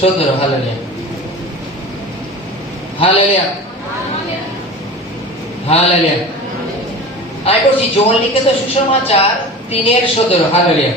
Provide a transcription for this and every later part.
17 hallelujah hallelujah hallelujah. আমি বলছি যোহন লিখিত সুসমাচার 3:17 হালেলুয়া।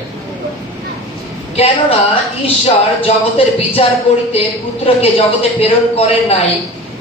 কেননা ঈশ্বর জগতের বিচার করিতে পুত্রকে জগতে প্রেরণ করেন নাই,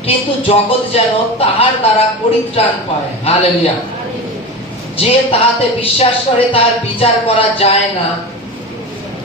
কিন্তু জগৎ যেন তাহার দ্বারা পরিত্রাণ পায়। হালেলুয়া। যে তাহাতে বিশ্বাস করে তাহার বিচার করা যায় না,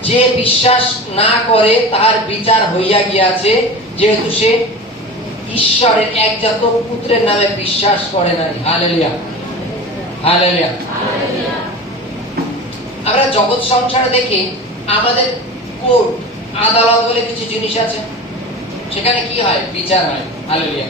যে বিশ্বাস না করে তাহার বিচার হইয়া গিয়াছে, যেহেতু সে ঈশ্বরের একজাত পুত্রের নামে বিশ্বাস করে নাই। Hallelujah hallelujah. আমরা জগৎ সংসারে দেখি আমাদের কোর্ট আদালত বলে কিছু জিনিস আছে, সেখানে কি হয়? বিচার হয়। হালেলুয়া।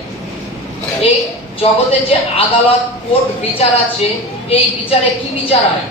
এই জগতে যে আদালত কোর্ট বিচার আছে, এই বিচারে কি বিচার হয়?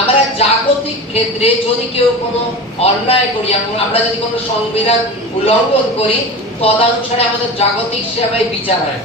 আমরা জাগতিক ক্ষেত্রে যদি কেউ কোনো অন্যায় করি, আমরা যদি কোনো সংবিধান উল্লঙ্ঘন করি, তদনুসারে আমাদের জাগতিক সেবায় বিচার হয়।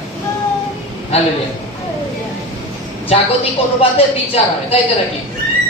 হালেলুয়া। জাগতিক অনুপাতে বিচার হয়, তাই তো নাকি?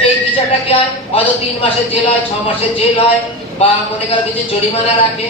এই বিচারটা কি হয়? হয়তো 3 মাসের জেল হয়, 6 মাসের জেল হয়, বা মনে করো কিছু জরিমানা রাখে,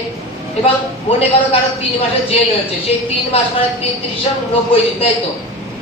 এবং মনে করো কারো 3 মাসের জেল হয়েছে, সেই 3 মাস মানে 390 দিন, তাই তো?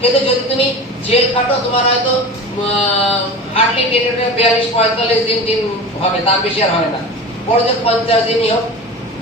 কিন্তু যদি তুমি জেল কাটো, তোমার হয়তো হার্ডলি 42-45 দিন হবে, তার বেশি আর হয় না। বড় যে 50 দিনই হোক,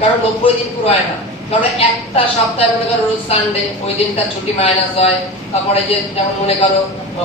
কারণ 90 দিন পুরো হয় না। কারণ একটা সপ্তাহে মনে করো রোজ সানডে, ওই দিনটা ছুটি মাইনাস হয়। তারপরে যে যেমন মনে করো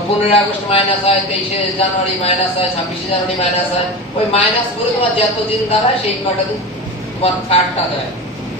15 আগস্ট মাইনাস হয়, 23 জানুয়ারি মাইনাস হয়, 26 জানুয়ারি মাইনাস হয়। ওই মাইনাস করে তোমার যত দিন দাঁড়ায় সেই কটা দিন তোমার কার্ডটা দেয়।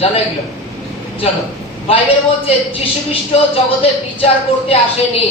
জানো এগুলো? চলো, বাইবেল বলছে যীশু খ্রিস্ট জগতে বিচার করতে আসেনি,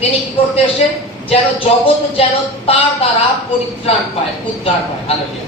তিনি কি করতে এসেছেন? যেন জগৎ যেন তার দ্বারা পরিত্রাণ পায়, উদ্ধার পায়। হালেলুয়া।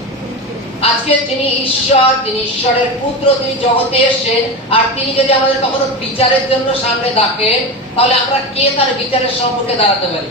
আজকে যিনি ঈশ্বর, তিনি ঈশ্বরের পুত্র, তিনি জগতে এসেছেন, আর তিনি যদি আমাদের কখনো বিচারের জন্য সামনে ডাকেন, তাহলে আমরা কে তার বিচারের সম্মুখে দাঁড়াতে পারি?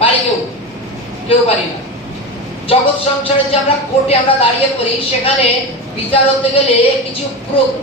পারি কেউ? কেউ পারি না। জগৎ সংসারে যে আমরা কোর্টে আমরা দাঁড়িয়ে পড়ি, সেখানে বিচার হতে গেলে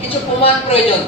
কিছু প্রমাণ প্রয়োজন,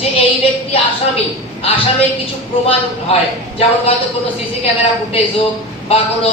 যে এই ব্যক্তি আসামি। আসামির কিছু প্রমাণ হয়, যেমন হয়তো কোনো সিসি ক্যামেরা ফুটেজ হোক, বা কোনো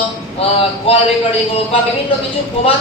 কল রেকর্ডিং হোক, বা বিভিন্ন কিছু প্রমাণ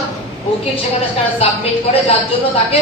উকিল সেখানে সাবমিট করে, যার জন্য তাকে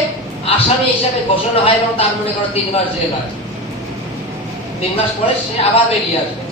আসামি হিসেবে ঘোষণা হয়, এবং তার মনে করো 3 মাস জেল হয়। 3 মাস পরে সে আবার বেরিয়ে আসবে।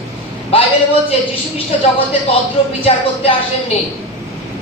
বাইবেল বলছে যীশু খ্রিস্ট জগতে তদ্রূপ বিচার করতে আসেননি,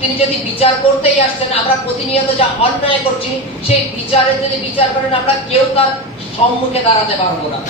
তিনি যদি বিচার করতেই আসছেন, আমরা প্রতিনিয়ত যা অন্যায় করছি সেই বিচারের যদি বিচার করেন, আমরা কেউ তার সম্মুখে দাঁড়াতে পারবো না।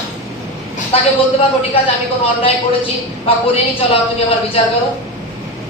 তাকে বলতে পারবো ঠিক আছে আমি কোনো অন্যায় করেছি বা করিনি, চলো তুমি আমার বিচার করো।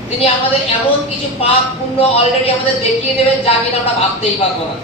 তিনি আমাদের এমন কিছু পাপ পুণ্য অলরেডি আমাদের দেখিয়ে দেবেন, যা কিনা আমরা ভাবতেই পারবো না।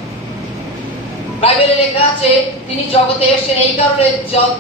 বাইবেলে লেখা আছে তিনি জগতে এসেছেন এই কারণে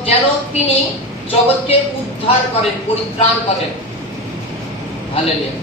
যেন তিনি জগৎকে উদ্ধার করেন, পরিত্রাণ করেন। হালেলুয়া।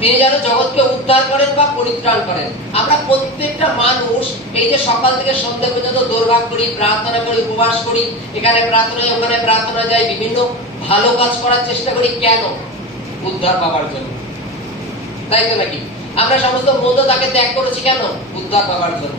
তিনি যেন জগৎকে উদ্ধার করেন বা পরিত্রাণ করেন। আমরা প্রত্যেকটা মানুষ এই যে সকাল থেকে সন্ধ্যা পর্যন্ত দৌড়ভাগ করি, প্রার্থনা করি, উপবাস করি, এখানে প্রার্থনা ওখানে প্রার্থনা যাই, বিভিন্ন ভালো কাজ করার চেষ্টা করি, কেন? উদ্ধার পাওয়ার জন্য, তাই তো নাকি? আমরা সমস্ত মন্দতাকে ত্যাগ করেছি কেন? উদ্ধার পাওয়ার জন্য।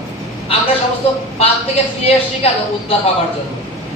আমরা সমস্ত পাপ থেকে ফিরে এসেছি কেন? উদ্ধার পাওয়ার জন্য।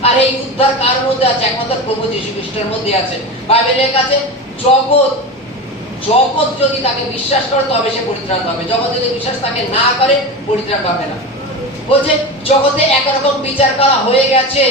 আর এই উদ্ধার কার মধ্যে আছে? একমাত্র প্রভু যীশু খ্রিস্টের মধ্যে আছে। বাইবেলের কাছে জগৎ যদি তাকে বিশ্বাস করে তবে সে পরিত্রাণ পাবে, জগৎ যদি বিশ্বাস তাকে না করে পরিত্রাণ পাবে না। বলছে জগতে একরকম বিচার করা হয়ে গেছে।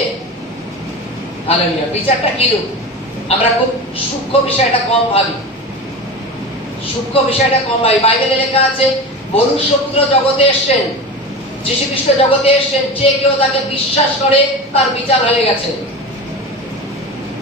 হালেলুয়া। বিচারটা কিরূপ? আমরা খুব সূক্ষ্ম বিষয়টা কম ভাবি, বাইবেলে লেখা আছে মনুষ্যপুত্র জগতে এসেছেন, যীশু খ্রিস্ট জগতে এসেছেন, যে কেউ তাকে বিশ্বাস করে তার বিচার হয়ে গেছে,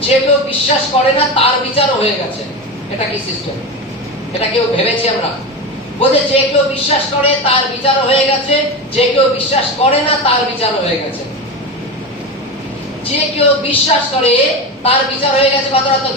যে কেউ বিশ্বাস করে না তার বিচারও হয়ে গেছে। এটা কি সিস্টেম? এটা কেউ ভেবেছি আমরা? বলছে যে কেউ বিশ্বাস করে তার বিচারও হয়ে গেছে, যে কেউ বিশ্বাস করে না তার বিচারও হয়ে গেছে। যে কেউ বিশ্বাস করে তার বিচার হয়ে গেছে, কথাটা তো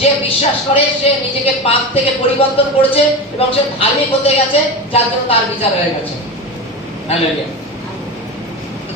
যে বিশ্বাস করে সে নিজেকে পাপ থেকে পরিবর্তন করেছে এবং সে ধার্মিক হতে গেছে, যার জন্য তার বিচার হয়ে গেছে। হালেলুয়া।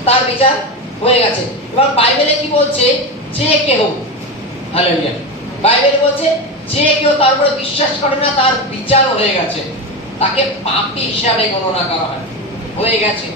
তার বিচার হয়ে গেছে। এবং বাইবেলে কি বলছে? যে কেউ, হালেলুয়া, বাইবেল বলছে যে কেউ তার উপরে বিশ্বাস করে না তার বিচার হয়ে গেছে, তাকে পাপী হিসাবে গণনা করা হয়। হয়ে গেছে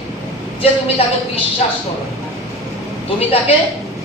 যে তুমি তাকে বিশ্বাস করো, তুমি তাকে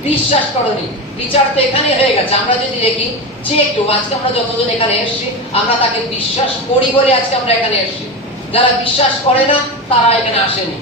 বিশ্বাস করনি, বিচার তো এখানে হয়ে গেছে। আমরা যদি দেখি যে কেউ, আজকে আমরা যতজন এখানে এসেছি, আমরা তাকে বিশ্বাস করি বলে আজকে আমরা এখানে এসেছি। যারা বিশ্বাস করে না তারা এখানে আসেনি।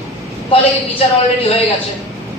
তাহলে কি বিচার অলরেডি হয়ে গেছে?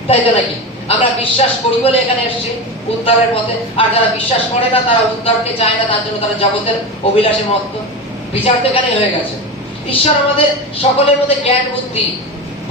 তাই তো নাকি? আমরা বিশ্বাস করি বলে এখানে এসেছি উদ্ধারের পথে, আর যারা বিশ্বাস করে না তারা উদ্ধারকে চায় না, তার জন্য তারা জগতের অভিলাষে মত্ত। বিচার তো এখানে হয়ে গেছে। ঈশ্বর আমাদের সকলের মধ্যে জ্ঞান বুদ্ধি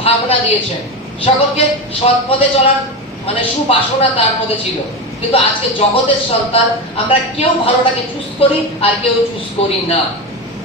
ভাবনা দিয়েছেন, সকলকে সৎ পথে চলার মানে সুবাসনা তার মধ্যে ছিল। কিন্তু আজকে জগতের সন্তান আমরা কেউ ভালোটাকে চুজ করি আর কেউ চুজ করি না।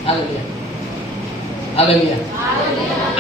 Hallelujah, hallelujah.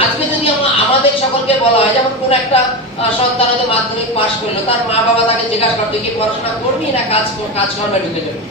আজকে যদি আমাদের সকলকে বলা হয়, যেমন কোন একটা সন্তান হয়তো মাধ্যমিক পাশ করলো, তার মা বাবা তাকে জিজ্ঞাসা করতো কি পড়াশোনা করবি না কাজকর্মে ঢুকে যাবি।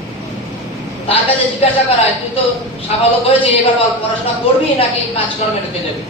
তার কাছে জিজ্ঞাসা করা হয় তুই তো সাবালক হয়েছে, এবার বল পড়াশোনা করবি নাকি কাজকর্মে ঢুকে যাবি।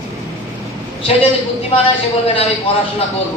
সে যদি বুদ্ধিমান হয় সে বলবে না আমি পড়াশোনা করব,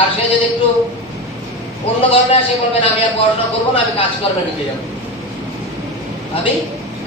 আর সে যদি একটু অন্য ধরনের সে বলবে না আমি আর পড়াশোনা করবো না, আমি কাজকর্মে ঢুকে যাবো, আমি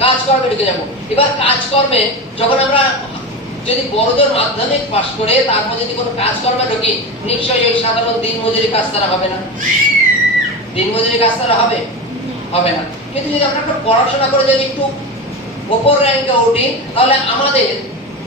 কাজকর্মে ঢুকে যাবো। এবার কাজকর্মে যখন আমরা যদি বড়দের মাধ্যমিক পাশ করে তারপর যদি কোনো কাজকর্মে ঢুকি, নিশ্চয়ই ওই সাধারণ দিনমজুরি কাজ তারা হবে না। দিনমজুরি কাজ তারা হবে হবে না। কিন্তু যদি আমরা একটা পড়াশোনা করে যদি একটু উপর র্যাঙ্কে উঠি, তাহলে আমাদের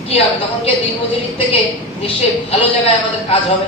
কি হবে? তখন কি দিনমজুরির থেকে নিশ্চয়ই ভালো জায়গায় আমাদের কাজ হবে।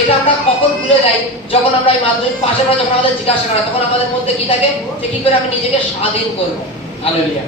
এটা আমরা কখন ভুলে যাই? যখন আমরা এই মাধ্যমিক পাশে পড়ে যখন আমাদের জিজ্ঞাসা করা, তখন আমাদের মধ্যে কি থাকে যে কি করে আমি নিজেকে স্বাধীন করবো। হালেলুয়া।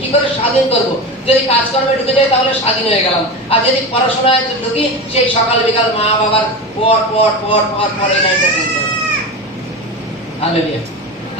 কি করে স্বাধীন করবো? যদি কাজকর্মে ঢুকে যাই তাহলে স্বাধীন হয়ে গেলাম, আর যদি পড়াশোনায় ঢুকি সেই সকাল বিকাল মা বাবার পর পর পর পর পর এই লাইনটা চলতে হবে। হালেলুয়া।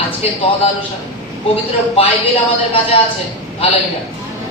আজকে তদানুসারে পবিত্র বাইবেল আমাদের কাছে আছে। হালেলুয়া।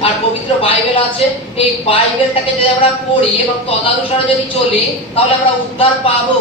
আর পবিত্র বাইবেল আছে, এই বাইবেলটাকে যদি আমরা পড়ি এবং তদানুসারে যদি চলি তাহলে আমরা উদ্ধার পাবো।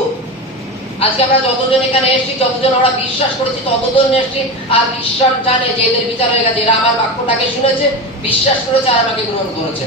আজকে আমরা যতজন এখানে এসেছি, যতজন আমরা বিশ্বাস করেছি ততজন এসেছি, আর ঈশ্বর জানে যে এদের বিচার হয়ে গেছে, এরা আমার বাক্যটাকে শুনেছে, বিশ্বাস করেছে আর আমাকে গ্রহণ করেছে,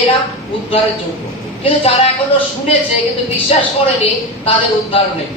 এরা উদ্ধারের যোগ্য। কিন্তু যারা এখনো শুনেছে কিন্তু বিশ্বাস করেনি তাদের উদ্ধার নেই।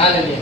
হালেলুয়া।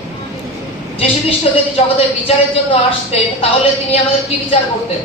যীশু খ্রিস্ট যদি জগতের বিচারের জন্য আসতেন তাহলে তিনি আমাদের কি বিচার করতেন?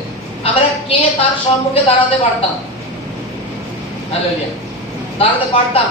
আমরা কে তার সম্মুখে দাঁড়াতে পারতাম? হালেলুয়া। দাঁড়াতে পারতাম?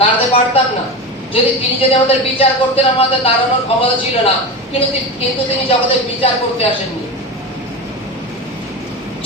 দাঁড়াতে পারতাম না। যদি আমাদের বিচার করতেন আমাদের দাঁড়ানোর ক্ষমতা ছিল না। কিন্তু তিনি জগতের বিচার করতে আসেননি।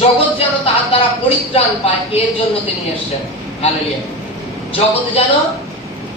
জগৎ যেন তার দ্বারা পরিত্রাণ পায় এর জন্য তিনি এসেছেন। হালেলুয়া। জগৎ যেন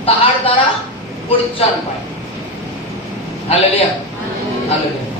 তাহার দ্বারা পরিত্রাণ পায়। Hallelujah, hallelujah.